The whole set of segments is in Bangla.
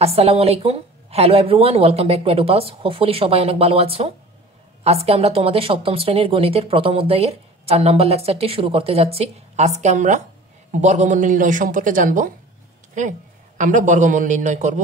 আসসালামু আলাইকুম। Hello everyone, welcome back to Edupass. Hopefully সবাই অনেক ভালো আছো। আজকে আমরা তোমাদের সপ্তম শ্রেণীর গণিতের প্রথম অধ্যায়ের 4 নম্বর লেকচারটি শুরু করতে যাচ্ছি। আজকে আমরা বর্গমূল নির্ণয় সম্পর্কে জানবো। হ্যাঁ, আমরা বর্গমূল নির্ণয় করব।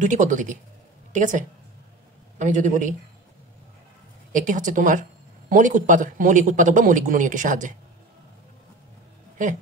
দুটি পদ্ধতিতে, ঠিক আছে। আমি যদি বলি, একটি হচ্ছে তোমার মৌলিক উৎপাদক বা মৌলিক গুণনীয়কের সাহায্যে। হ্যাঁ,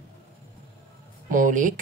মৌলিক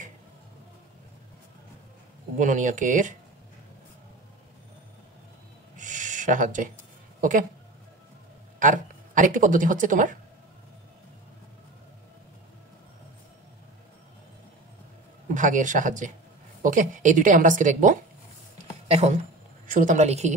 গুণনীয়কের সাহায্যে। ওকে, আর আরেকটি পদ্ধতি হচ্ছে তোমার ভাগের সাহায্যে। ওকে, এই দুইটাই আমরা আজকে দেখব। এখন শুরুতে আমরা লিখি,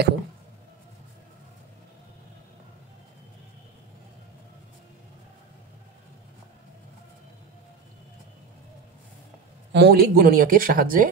দেখো মৌলিক গুণনীয়কের সাহায্যে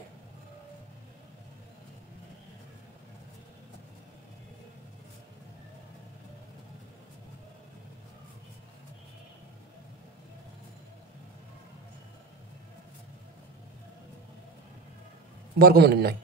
বর্গমূল নির্ণয়।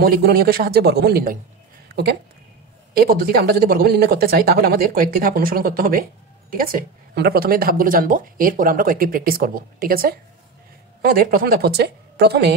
মৌলিক গুণনীয়কের সাহায্যে বর্গমূল নির্ণয়। ওকে, এই পদ্ধতিতে আমরা যদি বর্গমূল নির্ণয় করতে চাই তাহলে আমাদের কয়েকটি ধাপ অনুসরণ করতে হবে। ঠিক আছে, আমরা প্রথমে ধাপগুলো জানবো, এরপর আমরা কয়েকটি প্র্যাকটিস করব। ঠিক আছে, আমাদের প্রথম ধাপ হচ্ছে প্রথমে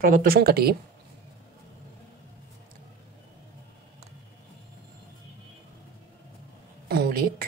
প্রদত্ত সংখ্যাটি মৌলিক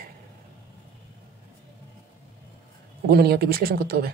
গুণনীয়কে বিশ্লেষণ করতে হবে।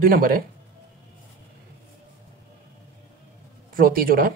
দুই নম্বরে প্রতি জোড়া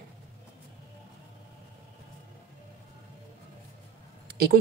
একই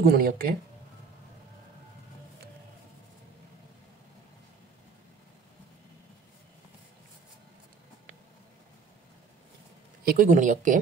গুণনীয়ককে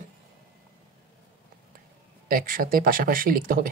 একসাথে পাশাপাশি লিখতে হবে।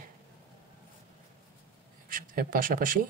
একসাথে পাশাপাশি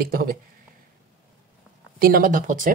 লিখতে হবে। 3 নম্বর ধাপ হচ্ছে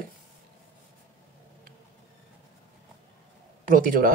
প্রতি জোড়া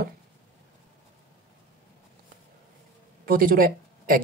এক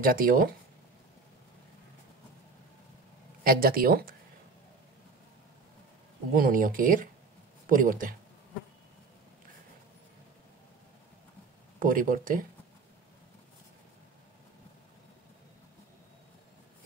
জাতীয় গুণনীয়কের পরিবর্তে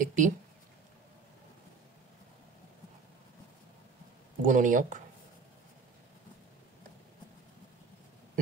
একটি গুণনীয়ক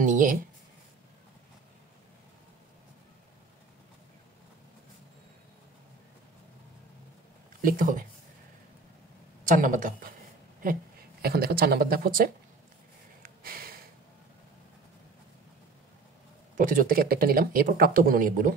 নিয়ে লিখতে হবে। 4 নম্বর ধাপ। হ্যাঁ, এখন দেখো 4 নম্বর ধাপ হচ্ছে প্রতিজোড় থেকে একটা নিলাম, এরপর প্রাপ্ত গুণনীয়কগুলো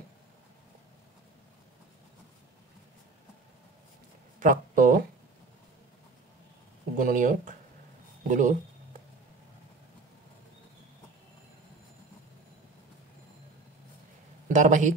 ধারাবাহিক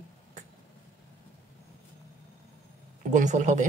গুণফল হবে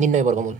নির্ণয় বর্গমূল।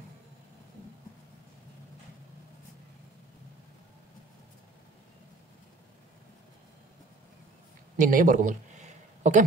ওকে,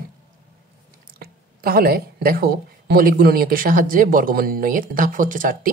তাহলে দেখো মৌলিক গুণনীয়কের সাহায্যে বর্গমূল নির্ণয়ের ধাপ হচ্ছে 4টি।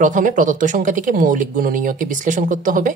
প্রথমে প্রদত্ত সংখ্যাটিকে মৌলিক গুণনীয়কে বিশ্লেষণ করতে হবে।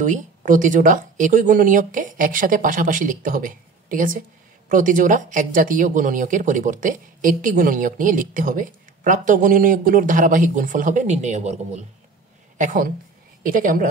2, প্রতি জোড়া একই গুণনীয়ককে একসাথে পাশাপাশি লিখতে হবে। ঠিক আছে, প্রতি জোড়া এক জাতীয় গুণনীয়কের পরিবর্তে একটি গুণনীয়ক নিয়ে লিখতে হবে। প্রাপ্ত গুণনীয়কগুলোর ধারাবাহিক গুণফল হবে নির্ণয় বর্গমূল। এখন এটাকে আমরা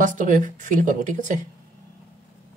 বাস্তবে ফিল করব। ঠিক আছে,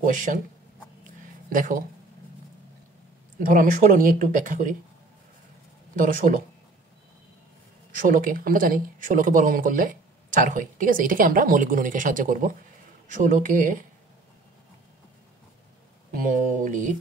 কোয়েশ্চন দেখো, ধরো আমি 16 নিয়ে একটু ব্যাখ্যা করি। ধরো 16কে আমরা জানি 16কে বর্গমূল করলে 4 হয়। ঠিক আছে, এটাকে আমরা মৌলিক গুণনীয়কের সাহায্যে করব। 16কে মৌলিক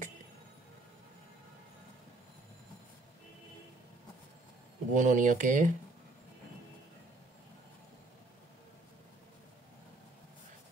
গুণনীয়কে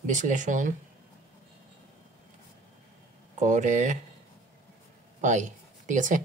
বিশ্লেষণ করে পাই। ঠিক আছে,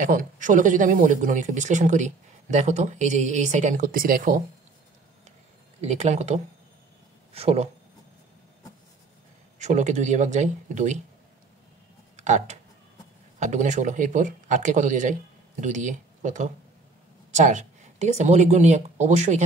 এখন 16কে যদি আমি মৌলিক গুণনীয়কে বিশ্লেষণ করি, দেখো তো এই যে এই সাইডে আমি করতেছি, দেখো লিখলাম কত 16, 16কে 2 দিয়ে ভাগ যায় 2, 8, 8 দুগুণে 16, এরপর 8কে কত দিয়ে যায় 2 দিয়ে, কত 4। ঠিক আছে, মৌলিক গুণনীয়ক অবশ্যই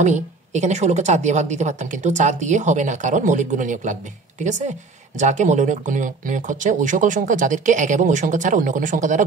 আমি এখানে 16কে 4 দিয়ে ভাগ দিতে পারতাম, কিন্তু 4 দিয়ে হবে না, কারণ মৌলিক গুণনীয়ক লাগবে। ঠিক আছে, যাকে মৌলিক গুণনীয়ক হচ্ছে ওই সকল সংখ্যা যাদেরকে 1 এবং ওই সংখ্যা ছাড়া অন্য কোনো সংখ্যা দ্বারা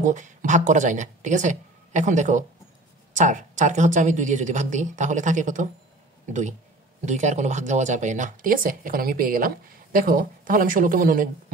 ভাগ করা যায় না। ঠিক আছে, এখন দেখো 4কে হচ্ছে আমি 2 দিয়ে যদি ভাগ দিই তাহলে থাকে কত 2, 2কে আর কোনো ভাগ দেওয়া যাবে না। ঠিক আছে, এখন আমি পেয়ে গেলাম। দেখো তাহলে আমি 16কে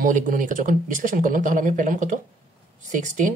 মৌলিক গুণনীয়ক যখন বিশ্লেষণ করলাম তাহলে আমি পেলাম কত 16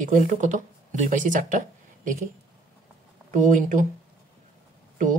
ইকুয়াল টু কত 2 পাইছি 4টা, দেখি 2 ইন্টু 2।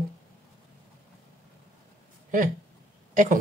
হ্যাঁ, এখন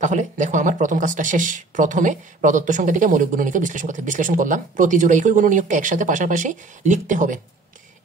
তাহলে দেখো আমার প্রথম কাজটা শেষ। প্রথমে প্রদত্ত সংখ্যাটিকে মৌলিক গুণনীয়কে বিশ্লেষণ করলাম। প্রতি জোড়া একই গুণনীয়ককে একসাথে পাশাপাশি লিখতে হবে।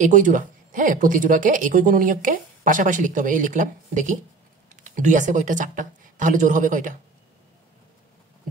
একই জোড়া, হ্যাঁ, প্রতি জোড়াকে একই গুণনীয়ককে পাশাপাশি লিখতে হবে। এই লিখলাম, দেখি 2 আছে কয়টা 4টা, তাহলে জোর হবে কয়টা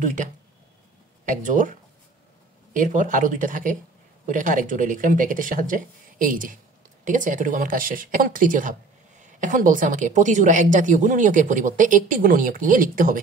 2টা, এক জোর, এরপর আরো 2টা থাকে, ওইটাকে আরেক জোরে লিখলাম ব্র্যাকেটের সাহায্যে, এই যে। ঠিক আছে, এতটুকু আমার কাজ শেষ। এখন তৃতীয় ধাপ, এখন বলছে আমাকে প্রতি জোড়া এক জাতীয় গুণনীয়কের পরিবর্তে একটি গুণনীয়ক নিয়ে লিখতে হবে।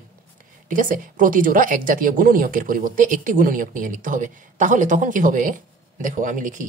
ঠিক আছে, প্রতি জোড়া এক জাতীয় গুণনীয়কের পরিবর্তে একটি গুণনীয়ক নিয়ে লিখতে হবে। তাহলে তখন কি হবে, দেখো আমি লিখি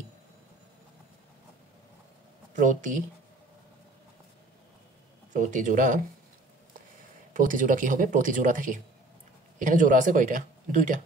প্রতি জোড়া কি হবে, প্রতি জোড়া থেকে, এখানে জোড়া আছে কয়টা 2টা,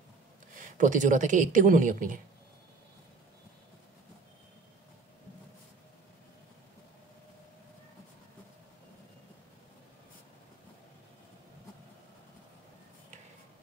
প্রতি জোড়া থেকে একটি গুণনীয়ক নিয়ে।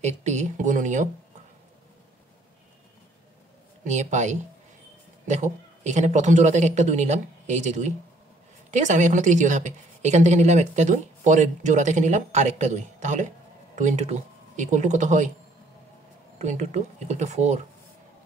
একটি গুণনীয়ক নিয়ে পাই। দেখো এখানে প্রথম জোড়া থেকে একটা 2 নিলাম, এই যে 2। ঠিক আছে, আমি এখনো তৃতীয় ধাপে, এখান থেকে নিলাম একটা 2, পরের জোড়া থেকে নিলাম আরেকটা 2, তাহলে 2 ইন্টু 2 ইকুয়াল টু কত হয় 2 ইন্টু 2 ইকুয়াল টু 4।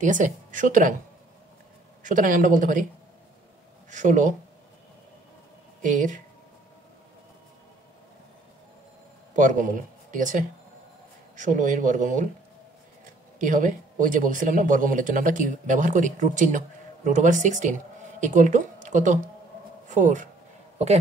ঠিক আছে, সুতরাং আমরা বলতে পারি 16 এর বর্গমূল। ঠিক আছে, 16 এর বর্গমূল কি হবে, ওই যে বলছিলাম না, বর্গমূলের জন্য আমরা কি ব্যবহার করি, রুট চিহ্ন, √16 ইকুয়াল টু কত 4। ওকে,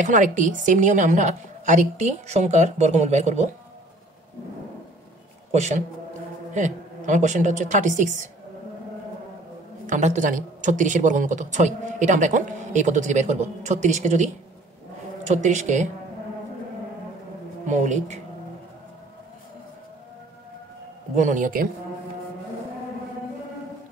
এখন আরেকটি সেম নিয়মে আমরা আরেকটি সংখ্যার বর্গমূল বের করব। কোশ্চেন, হ্যাঁ, আমার কোশ্চেনটা হচ্ছে 36। আমরা তো জানি 36-এর বর্গমূল কত 6। এটা আমরা এখন এই পদ্ধতিতে বের করব। 36কে মৌলিক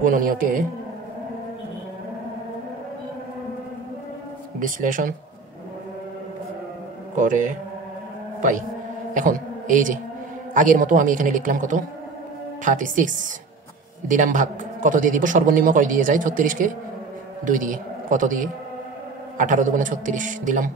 গুণনীয়কে বিশ্লেষণ করে পাই। এখন এই যে আগের মতো আমি এখানে লিখলাম কত 36, দিলাম ভাগ, কত দিয়ে দিব, সর্বনিম্ন কয় দিয়ে যায় 36কে 2 দিয়ে, কত দিয়ে 18 দুগুণে 36 দিলাম,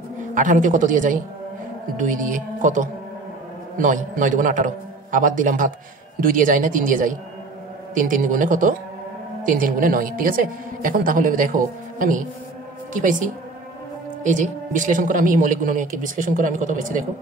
18কে কত দিয়ে যায় 2 দিয়ে, কত 9, 9 দুগুণে 18, আবার দিলাম ভাগ, 2 দিয়ে যায় না 3 দিয়ে যায়, 3 গুণে কত 3 গুণে 9। ঠিক আছে, এখন তাহলে দেখো আমি কি পাইছি, এই যে বিশ্লেষণ করে আমি মৌলিক গুণনীয়কে বিশ্লেষণ করে আমি কত পাইছি, দেখো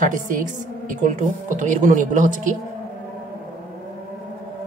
36 ইকুয়াল টু কত, এর গুণনীয়কগুলো হচ্ছে কি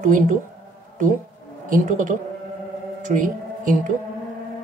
2 ইন্টু 2 ইন্টু কত 3 ইন্টু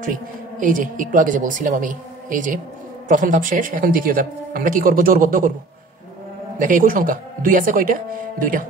3। এই যে একটু আগে যে বলছিলাম আমি, এই যে প্রথম ধাপ শেষ, এখন দ্বিতীয় ধাপ আমরা কি করব, জোরবদ্ধ করব। দেখো একই সংখ্যা 2 আছে কয়টা 2টা,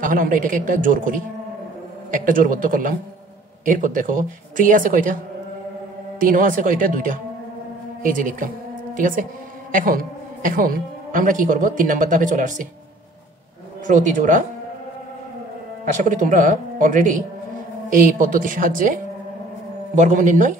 তাহলে আমরা এটাকে একটা জোর করি, একটা জোরবদ্ধ করলাম। এরপর দেখো 3 আছে কয়টা 3ও আছে কয়টা 2টা, এই যে লিখলাম। ঠিক আছে, এখন আমরা কি করব, 3 নাম্বার ধাপে চলে আসছি। প্রতি জোড়া, আশা করি তোমরা অলরেডি এই পদ্ধতির সাহায্যে বর্গমূল নির্ণয়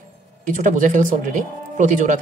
কিছুটা বুঝে ফেলছো অলরেডি। প্রতি জোড়া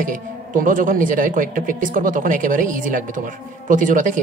থেকে তোমরাও যখন নিজেরাই কয়েকটা প্র্যাকটিস করবে তখন একেবারে ইজি লাগবে তোমার। প্রতি জোড়া থেকে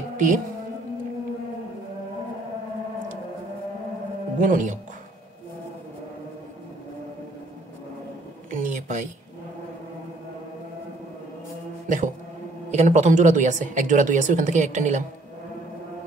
একটি গুণনীয়ক পাই, দেখো এখানে প্রথম জোড়া 2 আছে, এক জোড়া 2 আছে, ওখান থেকে একটা নিলাম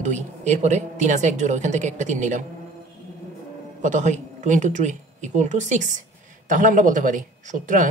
2, এরপরে 3 আছে এক জোড়া, ওইখান থেকে একটা 3 নিলাম, কত হয় 2 × 3 = 6। তাহলে আমরা বলতে পারি সুতরাং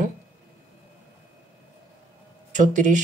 36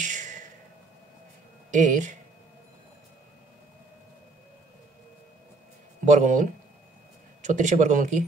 এর বর্গমূল, 36 এর বর্গমূল কি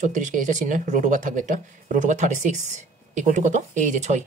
36 কে এটা চিহ্ন রুট ওভার থাকবে, একটা রুট ওভার 36 = কত, এই যে 6।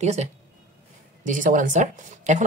ঠিক আছে, দিস ইজ আওয়ার আনসার। এখন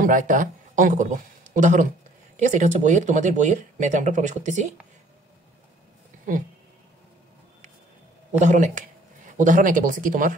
আমরা একটা অঙ্ক করব, উদাহরণ। ঠিক আছে, এটা হচ্ছে বইয়ের, তোমাদের বইয়ের ম্যাথে আমরা প্রবেশ করতেছি। উদাহরণ একে বলছে কি, তোমার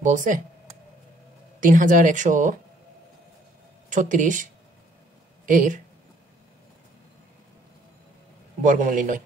বলছে 3136 এর বর্গমূল নির্ণয়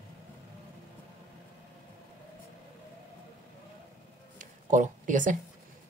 করো। ঠিক আছে,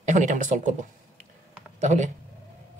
এখন এটা আমরা সলভ করব। তাহলে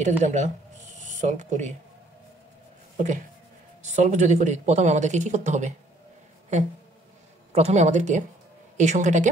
এটা যদি আমরা সলভ করি, ওকে, সলভ যদি করি, প্রথমে আমাদেরকে কি করতে হবে, প্রথমে আমাদেরকে এই সংখ্যাটাকে,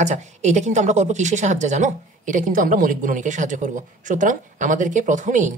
আচ্ছা এইটা কিন্তু আমরা করবো কিসের সাহায্যে জানো, এটা কিন্তু আমরা মৌলিক গুণনীকের সাহায্যে করব। সুতরাং আমাদেরকে প্রথমেই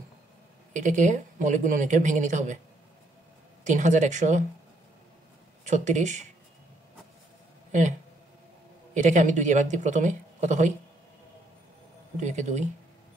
এটাকে মৌলিক গুণনীকে ভেঙে নিতে হবে। 3136, এটাকে আমি 2 দিয়ে ভাগ দিই প্রথমে, কত হয় 2 × 2,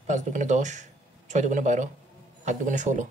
5 × 2 = 10, 6 × 2 = 12, 8 × 2 = 16।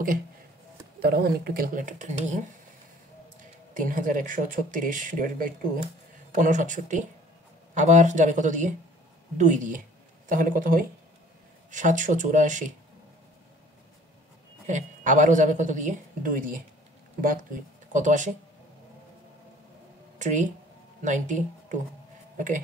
ওকে, তারাও আমি একটু ক্যালকুলেটরটা নিই। 3136 / 2 1567, আবার যাবে কত দিয়ে, 2 দিয়ে, তাহলে কত হয় 784। আবারও যাবে কত দিয়ে, 2 দিয়ে, ভাগ 2, কত আসে 392। ওকে,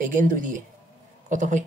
এগেন 2 দিয়ে, কত হয়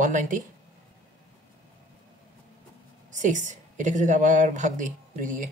196। এটাকে যদি আবার ভাগ দিই 2 দিয়ে,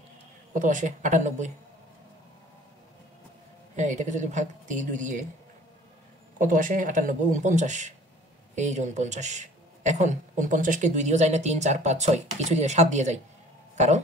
কত আসে 98। এটাকে যদি ভাগ দিই 2 দিয়ে, কত আসে 98, 49, এই যে 49। এখন 49কে 2 দিয়েও যায় না, 3 4 5 6, কিছু দিয়ে 7 দিয়ে যায়, কারণ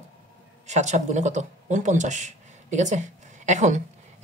7 7 গুণে কত 49। ঠিক আছে,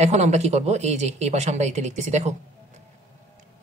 এখন আমরা কি করব, এই যে এই পাশে আমরা এটা লিখতেছি, দেখো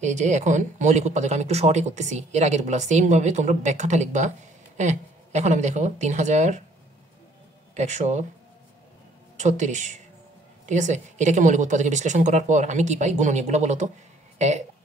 এই যে এখন মৌলিক উৎপাদক, আমি একটু শর্টই করতেছি, এর আগের গুলা সেম ভাবে তোমরা ব্যাখ্যাটা লিখবা। এখন আমি দেখো 3136, ঠিক আছে, এটাকে মৌলিক উৎপাদকে বিশ্লেষণ করার পর আমি কি পাই, গুণনীয়কগুলো বলো তো,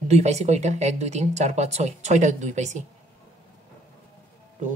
2 পাইছি কয়টা, 1 2 3 4 5 6, 6টা 2 পাইছি, 2,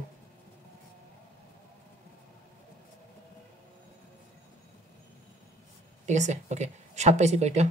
ঠিক আছে। ওকে, 7 পাইছি কয়টা,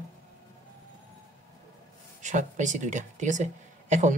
7 পাইছি 2টা। ঠিক আছে, এখন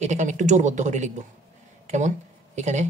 এটাকে আমি একটু জোরবদ্ধ করে লিখব, কেমন, এখানে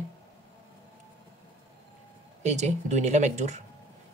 এই যে 2 নিলাম 1 জোর,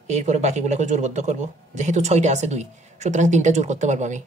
এরপরে বাকিগুলোকে জোরবদ্ধ করব, যেহেতু 6টা আছে 2, সুতরাং 3টা জোর করতে পারবো আমি।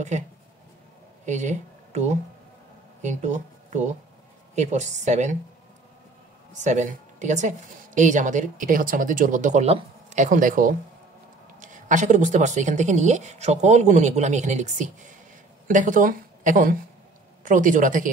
ওকে, এই যে 2 × 2, এরপর 7 7। ঠিক আছে, এই যে আমাদের এটাই হচ্ছে আমাদের জোরবদ্ধ করলাম। এখন দেখো, আশা করি বুঝতে পারছো, এখান থেকে নিয়ে সকল গুণনীয়কগুলো আমি এখানে লিখছি। দেখো তো, এখন প্রতি জোড়া থেকে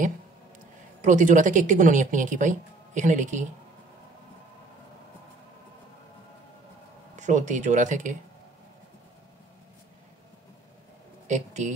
একটি গুণনীয়ক নিয়ে কি পাই, এখানে লিখি, প্রতি জোড়া থেকে একটি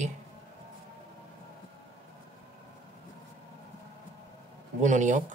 গুণনীয়ক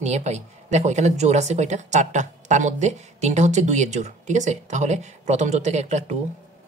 নিয়ে পাই। দেখো এখানে জোর আছে কয়টা, 4টা, তার মধ্যে 3টা হচ্ছে 2 এর জোর। ঠিক আছে, তাহলে প্রথম জোর থেকে একটা 2,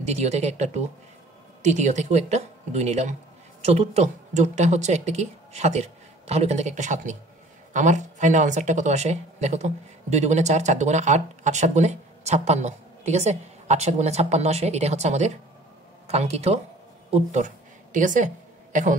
দ্বিতীয় থেকে একটা 2, তৃতীয় থেকেও একটা 2 নিলাম, চতুর্থ জোরটা হচ্ছে একটা কি 7-এর, তাহলে এখান থেকে একটা 7 নিই। আমার ফাইনাল আনসারটা কত আসে দেখো তো, 2 × 2 = 4, 4 × 2 = 8, 8 7 × 56। ঠিক আছে, 8 7 × 56 আসে, এটা হচ্ছে আমাদের কাঙ্ক্ষিত উত্তর। ঠিক আছে, এখন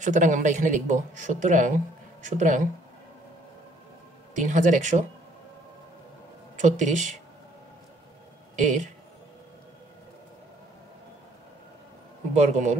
সুতরাং আমরা এখানে লিখব, সুতরাং 3136 এর বর্গমূল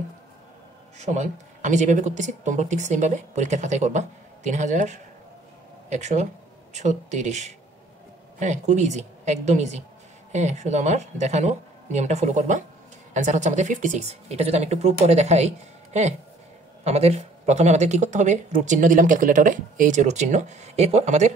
সমান, আমি যেভাবে করতেছি তোমরা ঠিক সেমভাবে পরীক্ষার খাতায় করবা, 3136। খুব ইজি, একদম ইজি। শুধু আমার দেখানো নিয়মটা ফলো করবা। অ্যান্সার হচ্ছে আমাদের 56। এটা যদি আমি একটু প্রুভ করে দেখাই, আমাদের প্রথমে আমাদের কি করতে হবে, রুট চিহ্ন দিলাম ক্যালকুলেটরে, এই যে রুট চিহ্ন। এরপর আমাদের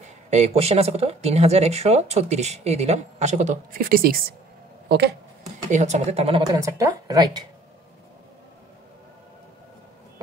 কোশ্চেন আছে কত, 3136, এই দিলাম, আসে কত 56। ওকে, এই হচ্ছে আমাদের, তার মানে আমাদের অ্যান্সারটা রাইট।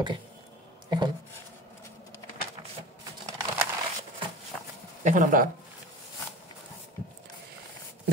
ওকে, এখন আমরা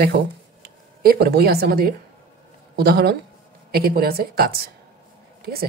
দেখো, এরপরে বই আছে আমাদের উদাহরণ একের পরে আছে কাজ। ঠিক আছে,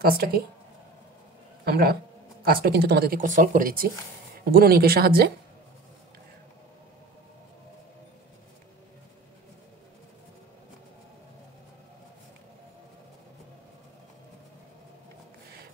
কাজটা কি, আমরা কাজটা কিন্তু তোমাদেরকে সলভ করে দিচ্ছি গুণনীয়কের সাহায্যে।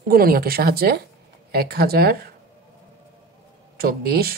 গুণনীয়কের সাহায্যে 1024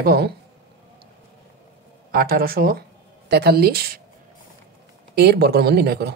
এবং 1843 এর বর্গমূল নির্ণয় করো।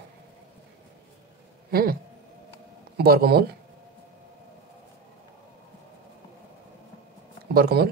বর্গমূল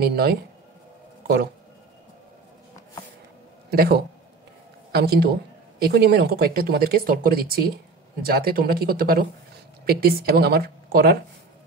নির্ণয় করো। দেখো, আমি কিন্তু একই নিয়মের অঙ্ক কয়েকটা তোমাদেরকে সলভ করে দিচ্ছি, যাতে তোমরা কি করতে পারো, প্র্যাকটিস এবং আমার করার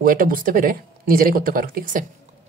ওয়েটা বুঝতে পেরে নিজেরাই করতে পারো। ঠিক আছে,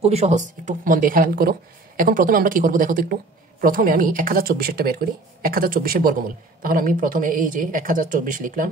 খুবই সহজ, একটু মন দিয়ে খেয়াল করো। এখন প্রথমে আমরা কি করবো দেখো তো একটু। প্রথমে আমি 1024-এরটা বের করি, 1024-এর বর্গমূল। তাহলে আমি প্রথমে এই যে 1024 লিখলাম,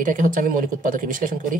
এটাকে হচ্ছে আমি মৌলিক উৎপাদকে বিশ্লেষণ করি।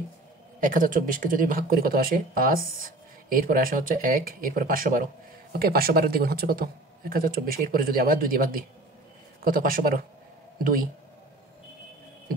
1024-কে যদি ভাগ করি কত আসে, 5, এরপরে আসে হচ্ছে 1, এরপরে 512। ওকে, 512 দ্বিগুণ হচ্ছে কত, 1024, এরপরে যদি আবার 2 দিয়ে ভাগ দিই, কত 512,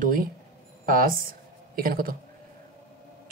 2, 5, এখানে কত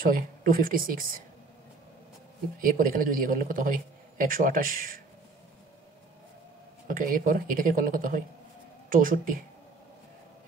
6, 256, এরপর এখানে 2 দিয়ে করলে কত হয়, 128। ওকে, এরপর এটাকে করলে কত হয়, 64,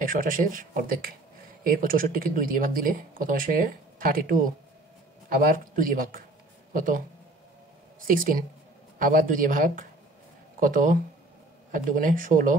128-এর অর্ধেক। এরপর 64-কে 2 দিয়ে ভাগ দিলে কত আসে, 32, আবার 2 দিয়ে ভাগ কত, 16, আবার 2 দিয়ে ভাগ কত, 8 দুগুণে 16,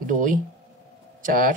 2, 4,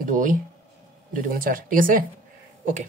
2, 2 দুগুণে 4। ঠিক আছে, ওকে,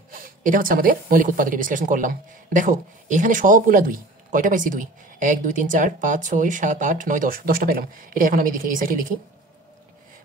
এটা হচ্ছে আমাদের মৌলিক উৎপাদকে বিশ্লেষণ করলাম। দেখো এখানে সবগুলা 2, কয়টা পাইছি, 2, 1, 2, 3, 4, 5, 6, 7, 8, 9, 10, 10টা পেলাম। এটা এখন আমি দেখি এই সাইডে লিখি,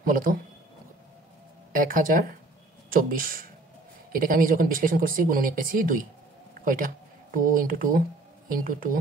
মূলত 1024, এটাকে আমি যখন বিশ্লেষণ করছি গুণনীয়ক পেয়েছি 2, কয়টা, 2 × 2 × 2,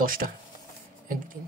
10টা, 1, 2, 3,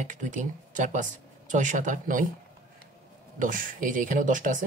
1, 2, 3, 4, 5, 6, 7, 8, 9, 10, এই যে এখানেও 10টা আছে,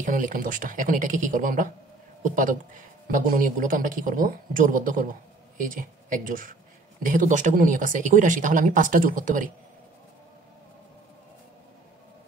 এখানেও লিখলাম 10টা। এখন এটাকে কি করবো আমরা, উৎপাদক বা গুণনীয়কগুলোকে আমরা কি করব, জোরবদ্ধ করব। এই যে 1 জোর, যেহেতু 10টা গুণনীয়ক আছে একই রাশি, তাহলে আমি 5টা জোর করতে পারি।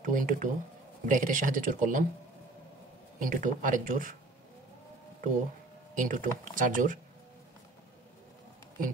2 × 2 ব্র্যাকেটের সাহায্যে জোর করলাম, × 2 আরেক জোর, 2 × 2 4 জোর, ×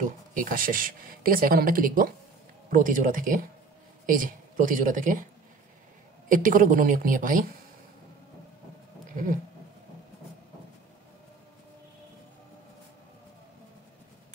2, এই কাজ শেষ। ঠিক আছে, এখন আমরা কি লিখব, প্রতি জোড়া থেকে, এই যে প্রতি জোড়া থেকে একটি করে গুণনীয়ক নিয়ে পাই।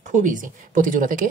খুব ইজি, প্রতি জোড়া থেকে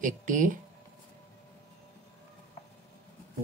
একটি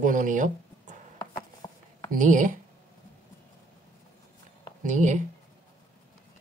গুণনীয়ক নিয়ে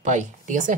পাই। ঠিক আছে,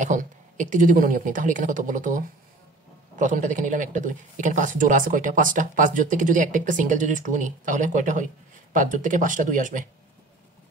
এখন একটি যদি গুণনীয়ক নিই তাহলে এখানে কত বলো তো, প্রথমটা দেখে নিলাম 1, 2, এখানে 5 জোড়া আছে, কয়টা, 5টা। 5 জোড় থেকে যদি একটা সিঙ্গেল যদি 2 নিই তাহলে কয়টা হয়, 5 জোড় থেকে 5টা 2 আসবে,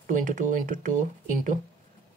2 × 2 × 2 ×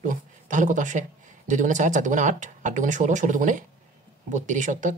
2, তাহলে কত আসে, 2 দুগুণে 4, 4 দুগুণে 8, 8 দুগুণে 16, 16 দুগুণে 32, অর্থাৎ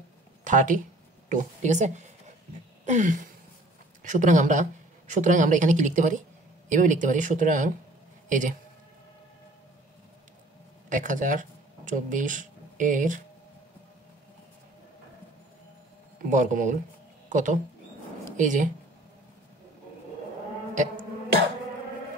32। ঠিক আছে, সুতরাং আমরা এখানে কি লিখতে পারি, এভাবে লিখতে পারি। সুতরাং এই যে 1024 এর বর্গমূল কত, এই যে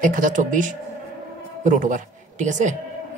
1024 √। ঠিক আছে,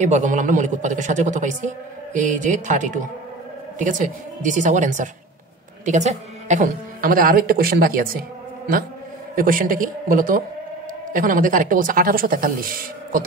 এই বর্গমূল আমরা মৌলিক উৎপাদকের সাহায্যে কত পাইছি, এই যে 32। ঠিক আছে, দিস ইজ আওয়ার অ্যান্সার। ঠিক আছে, এখন আমাদের আরও একটা কোয়েশ্চেন বাকি আছে না, ওই কোয়েশ্চেনটা কি বলতো, এখন আমাদের আরেকটা বলছে 1843, কত,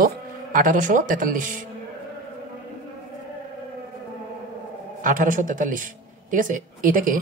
1843। ঠিক আছে, এটাকে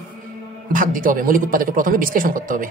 ভাগ দিতে হবে, মৌলিক উৎপাদকে প্রথমে বিশ্লেষণ করতে হবে।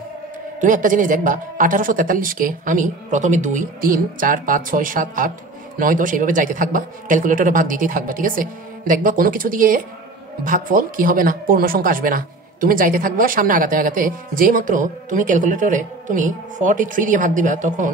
তুমি একটা জিনিস দেখবা, 1843-কে আমি প্রথমে 2, 3, 4, 5, 6, 7, 8, 9, 10 এইভাবে যাইতে থাকবা, ক্যালকুলেটরে ভাগ দিতেই থাকবা। ঠিক আছে, দেখবা কোনো কিছু দিয়ে ভাগফল কি হবে না, পূর্ণ সংখ্যা আসবে না। তুমি যাইতে থাকবা সামনে আগাতে আগাতে, যেই মাত্র তুমি ক্যালকুলেটরে তুমি 43 দিয়ে ভাগ দিবা, তখন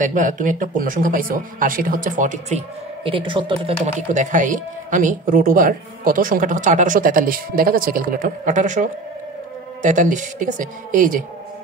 দেখবা তুমি একটা পূর্ণ সংখ্যা পাইছো, আর সেটা হচ্ছে 43। এটা একটু সত্যতা তোমাকে একটু দেখাই। আমি রুট ওভার কত সংখ্যাটা হচ্ছে 1843, দেখা যাচ্ছে ক্যালকুলেটর 1843, ঠিক আছে। এই যে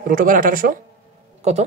রুট ওভার 1800 কত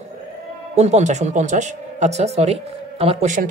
49। আচ্ছা সরি, আমার কোয়েশ্চেন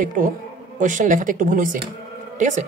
লেখাটা একটু ভুল হয়েছে, ঠিক আছে।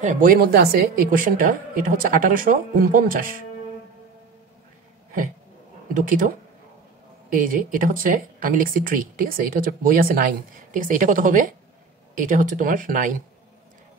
হ্যাঁ, বইয়ের মধ্যে আছে এই কোয়েশ্চেনটা, এটা হচ্ছে 1849। হ্যাঁ দুঃখিত, এই যে এটা হচ্ছে আমি লিখছি 3, ঠিক আছে। এটা হচ্ছে বই আছে 9, ঠিক আছে। এটা কত হবে? এটা হচ্ছে তোমার 9,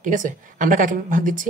ঠিক আছে। আমরা কাকে ভাগ দিচ্ছি?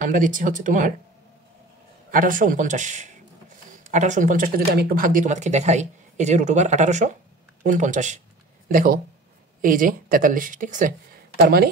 আমরা দিচ্ছি হচ্ছে তোমার 1849। 1849টা যদি আমি একটু ভাগ দিয়ে তোমাকে দেখাই, এই যে রুট ওভার 1849, দেখো এই যে 43, ঠিক আছে। তার মানে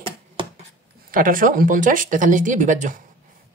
1849 43 দিয়ে বিভাজ্য।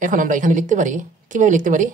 এখন আমরা এখানে লিখতে পারি, কিভাবে লিখতে পারি?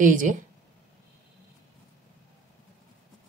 এই যে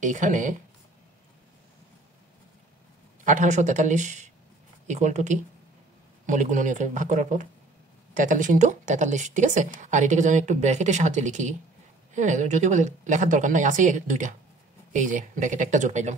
এইখানে 1843 ইকুয়াল টু কি, মৌলিক গুণনীয়কে ভাগ করার পর 43 ইন্টু 43, ঠিক আছে। আর এটাকে যদি আমি একটু ব্র্যাকেটের সাহায্যে লিখি, হ্যাঁ যদিও লেখার দরকার নাই, আছে দুইটা, এই যে ব্র্যাকেট একটা জোর পাইলাম।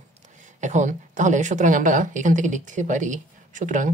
এখন তাহলে সুতরাং আমরা এখান থেকে লিখতে পারি, সুতরাং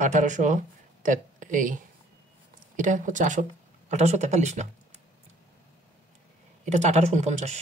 1800 এই এটা হচ্ছে 1843 না, এটা হচ্ছে 1849।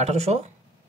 1849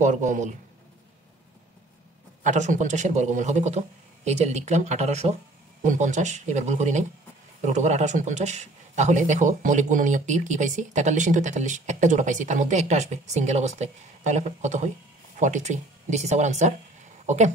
বর্গমূল, 1849 বর্গমূল হবে কত? এই যে লিখলাম 1849, এবার ভুল করি নাই, রুট ওভার 1849। তাহলে দেখো মৌলিক গুণনীয়কটি কি পাইছি? 43 ইন্টু 43, একটা জোড়া পাইছি, তার মধ্যে একটা আসবে সিঙ্গেল অবস্থায়, তাহলে কত হয়? 43। This is our answer. Okay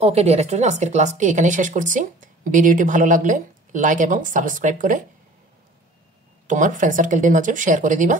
okay dear student, আজকের ক্লাসটি এখানেই শেষ করছি। ভিডিওটি ভালো লাগলে লাইক এবং সাবস্ক্রাইব করে তোমার ফ্রেন্ড সার্কেলদের মাঝেও শেয়ার করে দিবা,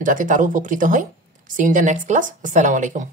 যাতে তারও উপকৃত হয়। See in the next class. আসসালামু আলাইকুম।